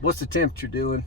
What's the temperature, Dylan?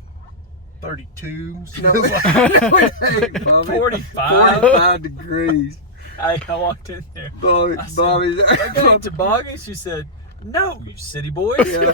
32. No, no, it ain't, Bobby. 45. 45 degrees. I walked in there. Bobby, I said, Bobby. I got toboggan. She said, "No, you city boys." Yeah.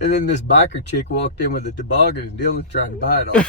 And then this biker chick walked in with a toboggan and Dylan's trying to buy it off.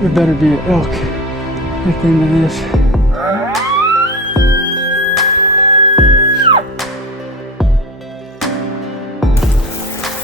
There better be an elk at the end of this.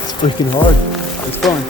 It's freaking hard. It's fun.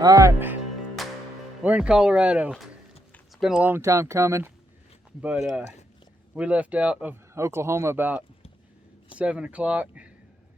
All right, we're in Colorado. It's been a long time coming, but we left out of Oklahoma about 7 o'clock.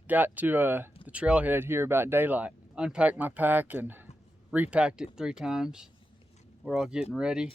Got to the trailhead here about daylight. Unpacked my pack and repacked it 3 times. We're all getting ready.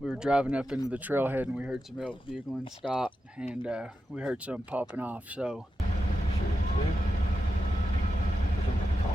We were driving up into the trailhead and we heard some elk bugling, stopped, and we heard some popping off. So,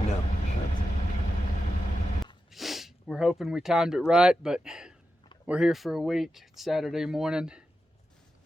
No. we're hoping we timed it right, but we're here for a week. It's Saturday morning.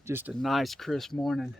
Just a nice, crisp morning.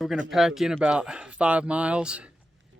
We're gonna pack in about 5 miles,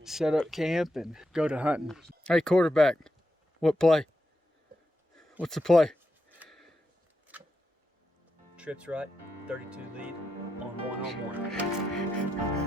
set up camp, and go to hunting. Hey, quarterback, what play? What's the play? Trips right, 32 lead on 1-on-1.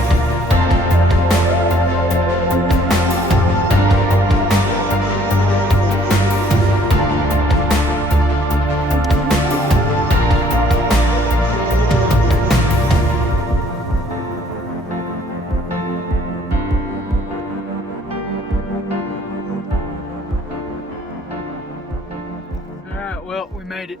Well, we made it.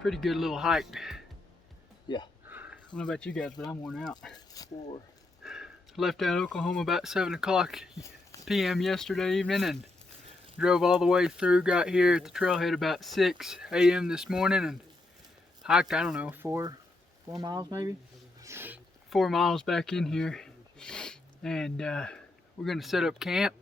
Pretty good little hike. Yeah. I don't know about you guys, but I'm worn out. Left out of Oklahoma about 7 o'clock p.m. yesterday evening and drove all the way through. Got here at the trailhead about 6 a.m. this morning and hiked, I don't know, 4 miles maybe? 4 miles back in here. And we're gonna set up camp,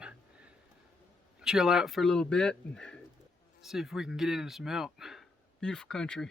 chill out for a little bit, and see if we can get into some elk. Beautiful country.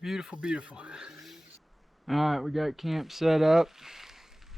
Beautiful, beautiful. All right, we got camp set up.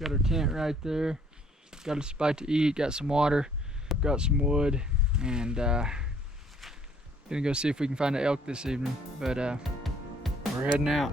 Got our tent right there. Got a spot to eat, got some water, got some wood, and gonna go see if we can find an elk this evening. But we're heading out.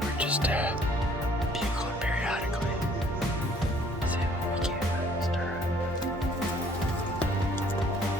We're just bugling periodically. See what we can stir up.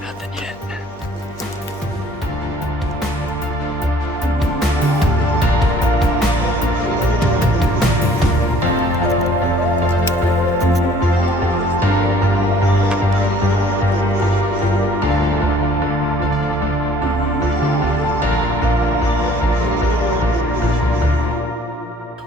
Nothing yet.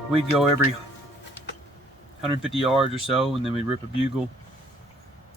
We'd go every 150 yards or so, and then we'd rip a bugle,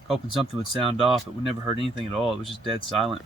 hoping something would sound off, but we never heard anything at all. It was just dead silent.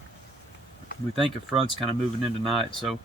We think a front's kind of moving in tonight, so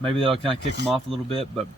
maybe that'll kind of kick them off a little bit, but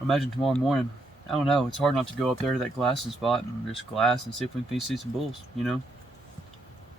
imagine tomorrow morning, I don't know, it's hard not to go up there to that glassing spot and just glass and see if we can see some bulls, you know?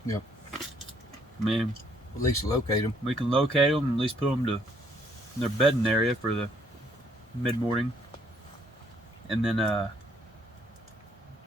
Yep. I mean, At least locate them. we can locate them and at least put them to in their bedding area for the mid-morning, and then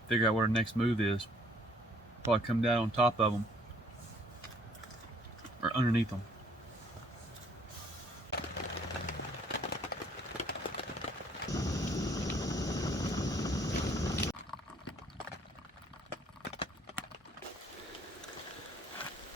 figure out what our next move is. Probably come down on top of them or underneath them.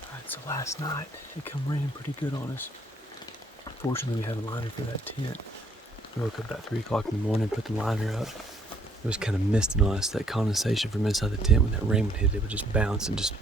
Alright, so last night it come raining pretty good on us. Fortunately, we had a liner for that tent. We woke up about 3 o'clock in the morning, put the liner up. It was kind of misting on us. That condensation from inside the tent, when that rain would hit, it would just bounce and just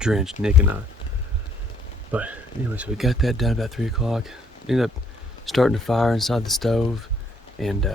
drench Nick and I. But anyway, so we got that done about 3 o'clock. Ended up starting a fire inside the stove and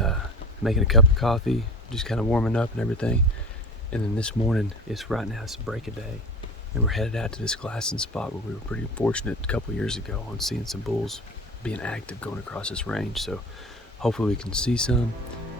making a cup of coffee, just kind of warming up and everything. And then this morning, right now it's break of day, and we're headed out to this glassing spot where we were pretty fortunate a couple years ago on seeing some bulls being active going across this range. So hopefully we can see some,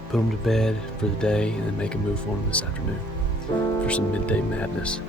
put them to bed for the day, and then make a move for them this afternoon for some midday madness.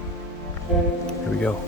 Here we go.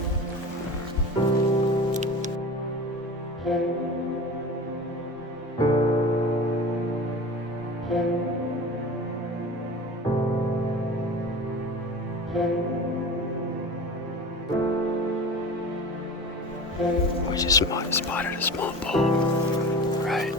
We just spotted a small bull right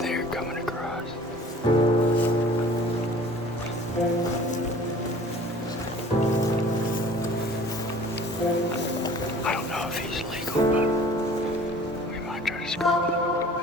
there coming across. I don't know if he's legal, but we might try to screw with him a little bit.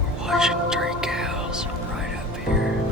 We're watching 3 cows right up here.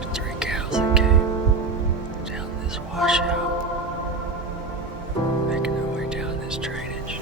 The 3 cows that came down this washout, making their way down this drainage.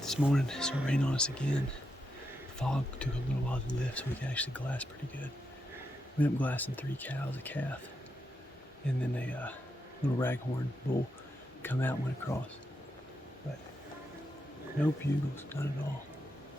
This morning it started raining on us again. Fog took a little while to lift so we could actually glass pretty good. We ended up glassing 3 cows, a calf, and then a little raghorn bull come out and went across. But no bugles, not at all.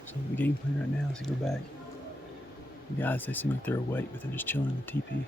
So the game plan right now is to go back. The guys, they seem like they're awake, but they're just chilling in the teepee,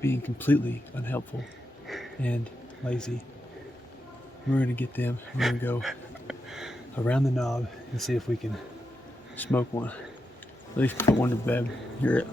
being completely unhelpful and lazy. We're gonna get them, we're gonna go around the knob and see if we can smoke one. At least put one to bed. Hear it. What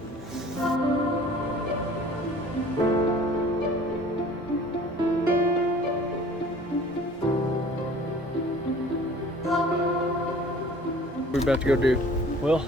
we're about to go do? Well,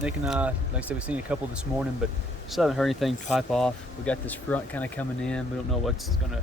Nick and I, like I said, we've seen a couple this morning, but still haven't heard anything pipe off. We got this front kind of coming in. We don't know what's gonna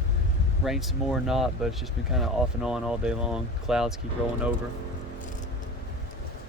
rain some more or not, but it's just been kind of off and on all day long. Clouds keep rolling over.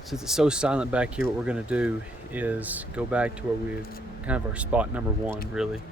Since it's so silent back here, what we're gonna do is go back to where we've kind of our spot number 1, really.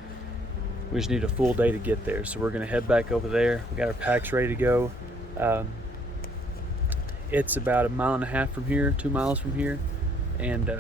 We just need a full day to get there. So we're gonna head back over there. We got our packs ready to go. It's about 1.5 miles from here, 2 miles from here. And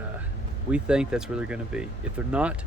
we think that's where they're gonna be. If they're not,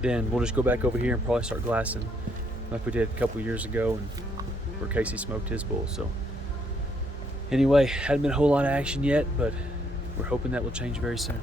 then we'll just go back over here and probably start glassing like we did a couple years ago, and where Casey smoked his bull. So anyway, hadn't been a whole lot of action yet, but we're hoping that will change very soon.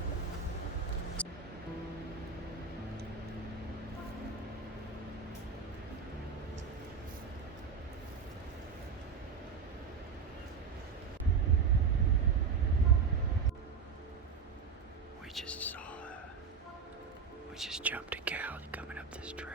We just jumped a cow coming up this trail.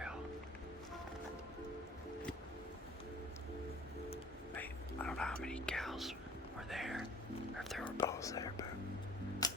I don't know how many cows were there, or if there were bulls there, but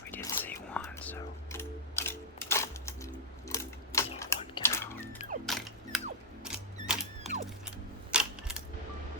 we did see one, so. Saw one cow.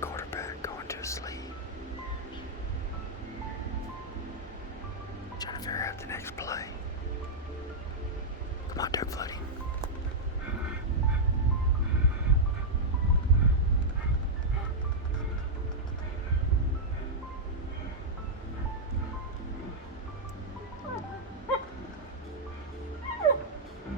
Quarterback going to sleep. Trying to figure out the next play. Come on, duck floating.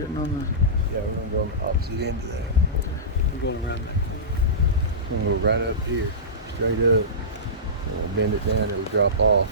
getting on the. Yeah, we're gonna go on the opposite end of that. We're going around that. We're gonna go right up here, straight up. We'll bend it down, it'll drop off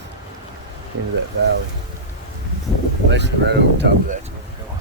into that valley. Basically right over top of that's where we're going.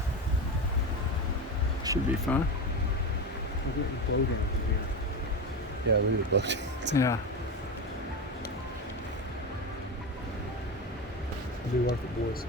Should be fun. We're getting blow down here. Yeah, look at the boat. Yeah. It'll be worth it, boys.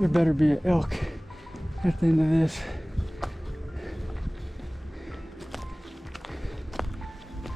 There better be an elk at the end of this.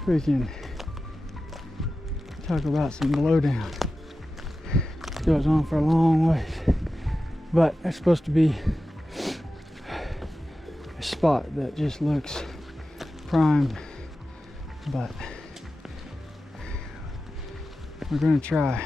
Freaking talk about some blowdown. Goes on for a long ways. But that's supposed to be a spot that just looks prime. But we're gonna try.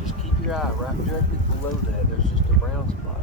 Just keep your eye right directly below that. There's just a brown spot.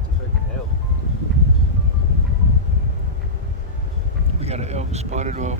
It's a freaking elk. We got an elk spotted, well,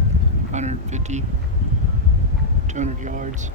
150, 200 yards.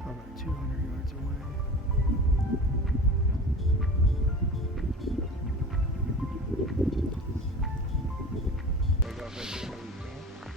About 200 yards away.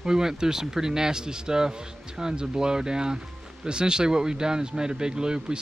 We went through some pretty nasty stuff, tons of blowdown. But essentially what we've done is made a big loop. We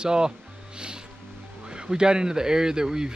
got into the area that we've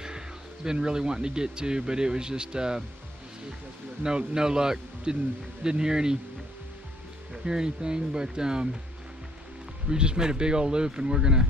been really wanting to get to, but it was just no luck. Didn't hear anything, but we just made a big old loop, and we're gonna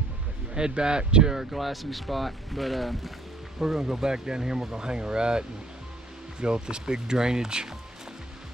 head back to our glassing spot. But We're gonna go back down here and we're gonna hang a right and go up this big drainage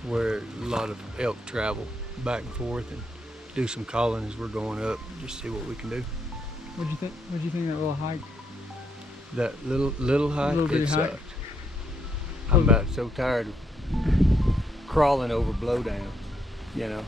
where a lot of elk travel back and forth, and do some calling as we're going up, just see what we can do. what'd you think? What'd you think of that little hike? That little hike, Little bitty it hike. sucked. I'm about so tired of crawling over blowdown, you know.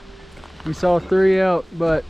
We saw 3 elk, but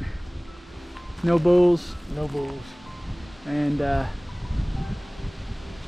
no bulls. No bulls. And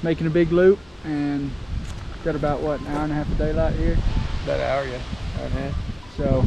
making a big loop, and got about what, an hour and a half of daylight here. About an hour, yeah. Hour and a half. So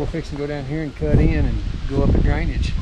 We're fixing to go down here and cut in and go up the drainage.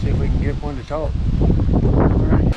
See if we can get one to talk. all right.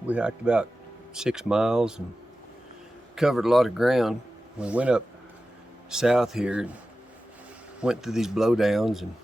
We hiked about 6 miles and covered a lot of ground. We went up south here and went through these blowdowns, and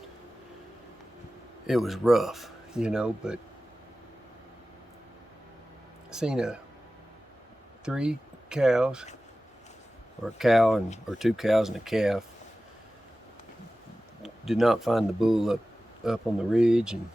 it was rough, you know, but seen 3 cows, or a cow or 2 cows and a calf. Did not find the bull up on the ridge, and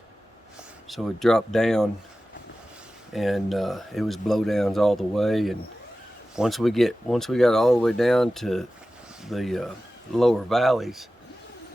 so it dropped down, and it was blowdowns all the way. And once we got all the way down to the lower valleys,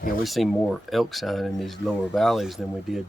you know, we seen more elk sign in these lower valleys than we did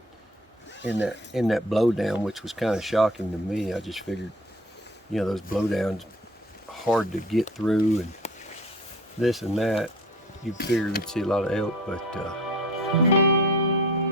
in that blowdown, which was kind of shocking to me. I just figured, you know, those blowdowns hard to get through and this and that. You figure we'd see a lot of elk, but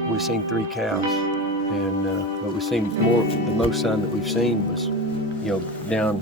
we seen 3 cows, and but we seen the most sign that we've seen was, you know, down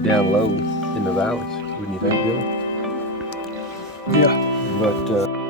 low in the valleys. Wouldn't you think, Billy? Yeah. But